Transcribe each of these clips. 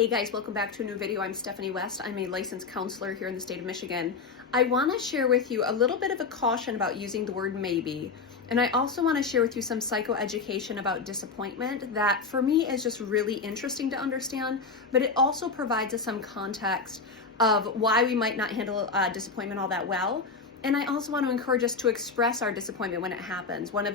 Hey guys, welcome back to a new video. I'm Stephanie West. I'm a licensed counselor here in the state of Michigan. I want to share with you a little bit of a caution about using the word maybe. And I also want to share with you some psychoeducation about disappointment that for me is just really interesting to understand, but it also provides us some context of why we might not handle disappointment all that well. And I also want to encourage us to express our disappointment when it happens. One of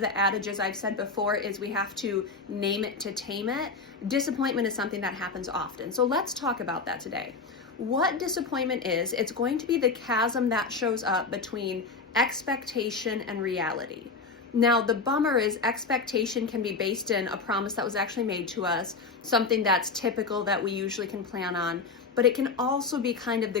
the adages I've said before is we have to name it to tame it. Disappointment is something that happens often. So let's talk about that today. What disappointment is, it's going to be the chasm that shows up between expectation and reality. Now, the bummer is expectation can be based in a promise that was actually made to us, something that's typical that we usually can plan on, but it can also be kind of the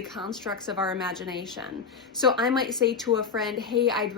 constructs of our imagination. So I might say to a friend, hey, I'd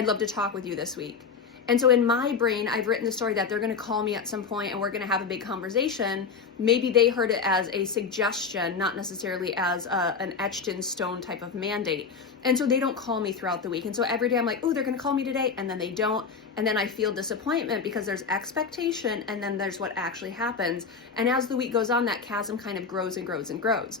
love to talk with you this week. And so in my brain, I've written the story that they're gonna call me at some point and we're gonna have a big conversation. Maybe they heard it as a suggestion, not necessarily as an etched in stone type of mandate. And so they don't call me throughout the week. And so every day I'm like, oh, they're gonna call me today, and then they don't. And then I feel disappointment because there's expectation and then there's what actually happens. And as the week goes on, that chasm kind of grows and grows and grows.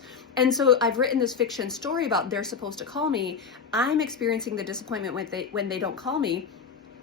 And so I've written this fiction story about they're supposed to call me. I'm experiencing the disappointment when they don't call me.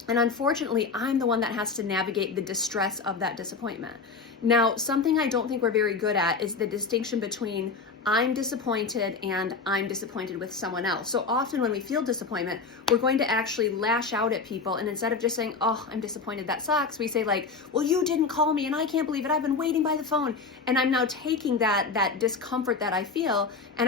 And unfortunately, I'm the one that has to navigate the distress of that disappointment. Now, something I don't think we're very good at is the distinction between I'm disappointed and I'm disappointed with someone else. So often when we feel disappointment, we're going to actually lash out at people. And instead of just saying, oh, I'm disappointed, that sucks, we say like, well, you didn't call me and I can't believe it. I've been waiting by the phone. And I'm now taking that discomfort that I feel and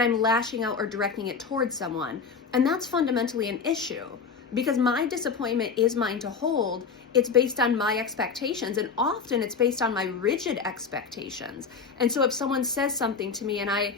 I'm lashing out or directing it towards someone. And that's fundamentally an issue. Because my disappointment is mine to hold. It's based on my expectations, and often it's based on my rigid expectations. And so if someone says something to me and I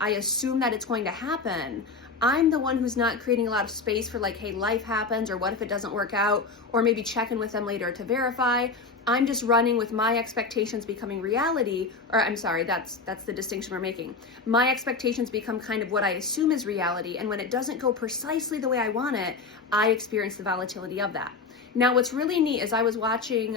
assume that it's going to happen, I'm the one who's not creating a lot of space for like, hey, life happens, or what if it doesn't work out, or maybe check in with them later to verify. I'm just running with my expectations becoming reality, or I'm sorry, that's the distinction we're making. My expectations become kind of what I assume is reality, and when it doesn't go precisely the way I want it, I experience the volatility of that. Now, what's really neat is I was watching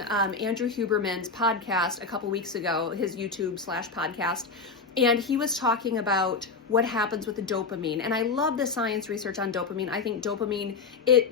Andrew Huberman's podcast a couple weeks ago, his YouTube/podcast, and he was talking about what happens with the dopamine. And I love the science research on dopamine. I think dopamine,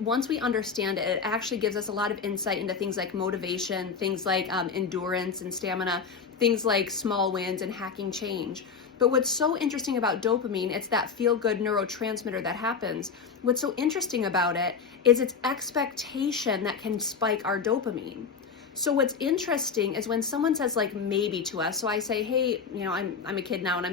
once we understand it, it actually gives us a lot of insight into things like motivation, things like endurance and stamina, things like small wins and hacking change. But what's so interesting about dopamine, it's that feel-good neurotransmitter that happens. What's so interesting about it is its expectation that can spike our dopamine. So what's interesting is when someone says like maybe to us, so I say, hey, I'm a kid now and I'm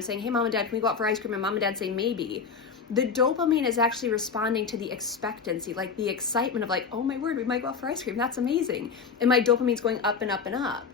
saying, hey, mom and dad, can we go out for ice cream? And mom and dad say maybe. The dopamine is actually responding to the expectancy, like the excitement of like, oh my word, we might go out for ice cream. That's amazing. And my dopamine's going up and up and up.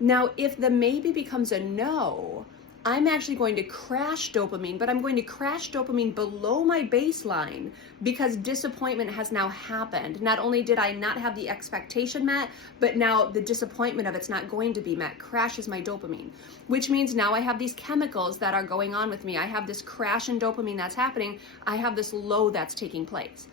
Now, if the maybe becomes a no, I'm actually going to crash dopamine, but I'm going to crash dopamine below my baseline because disappointment has now happened. Not only did I not have the expectation met, but now the disappointment of it's not going to be met crashes my dopamine, which means now I have these chemicals that are going on with me. I have this crash in dopamine that's happening. I have this low that's taking place.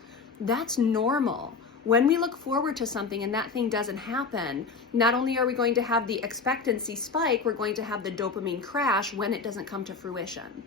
That's normal. When we look forward to something and that thing doesn't happen, not only are we going to have the expectancy spike, we're going to have the dopamine crash when it doesn't come to fruition.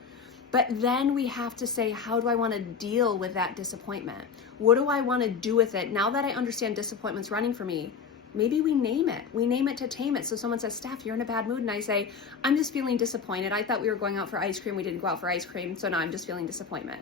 But then we have to say, how do I want to deal with that disappointment? What do I want to do with it? Now that I understand disappointment's running for me, maybe we name it. We name it to tame it. So someone says, Steph, you're in a bad mood. And I say, I'm just feeling disappointed. I thought we were going out for ice cream. We didn't go out for ice cream. So now I'm just feeling disappointment.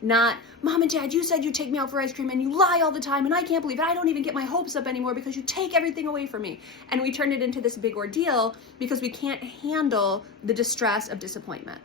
Not, mom and dad, you said you'd take me out for ice cream and you lie all the time and I can't believe it. I don't even get my hopes up anymore because you take everything away from me. And we turn it into this big ordeal because we can't handle the distress of disappointment.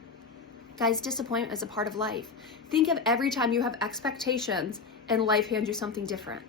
Guys, disappointment is a part of life. Think of every time you have expectations and life hands you something different.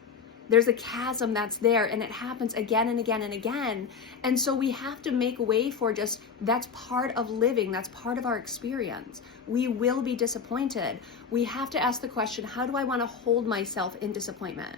There's a chasm that's there and it happens again and again and again. And so we have to make way for that's part of living. That's part of our experience. We will be disappointed. We have to ask the question, how do I want to hold myself in disappointment?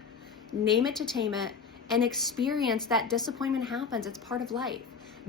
Name it to tame it and experience that disappointment happens. It's part of life.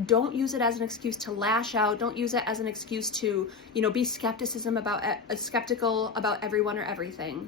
Don't use it as an excuse to lash out. Don't use it as an excuse to, be skeptical about everyone or everything.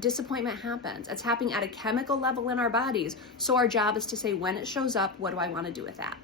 Disappointment happens. It's happening at a chemical level in our bodies. So our job is to say, when it shows up, what do I want to do with that?